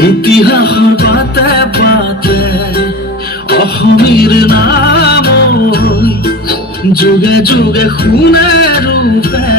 ইতিহাসৰ পাতে পাতে অসমীৰ নাম যুগে যুগে সোণে ৰূপে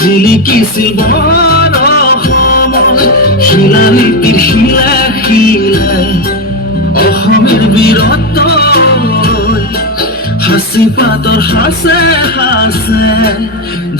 জিলিকিছিল বৰ অসমৰ শিলালিপিৰ শিলে শিলে অসমীৰ বীৰত্ব হাঁচি পাতৰ সাঁচে সাঁচে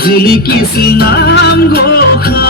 জিলিকিছিল নাম ঘোষা